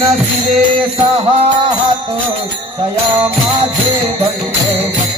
शिरे सहा हात तया माझे दंडवत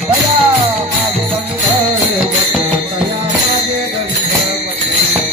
तया माझे दंडवत तया माझे दंडवत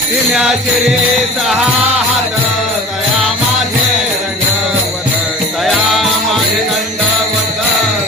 तिन्या शिरे सहा हात तया माझे दंडवत तया माझे दंडवत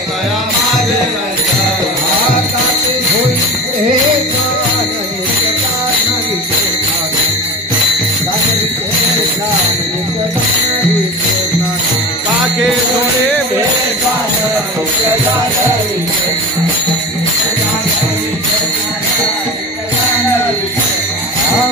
तया माझे दंडवत हाताचे धोई काके थोडे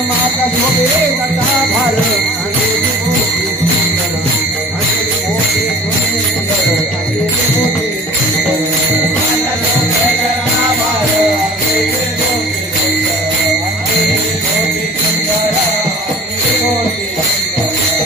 माता झोपे गटा भार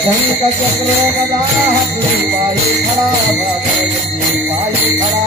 शंख चक्र गदा पायी खड़ा पायी खड़ा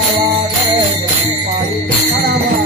पायी खड़ा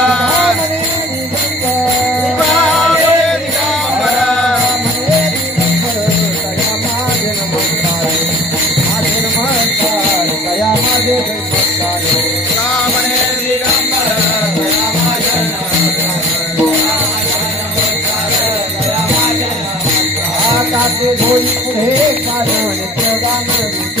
धोई पुढे कारण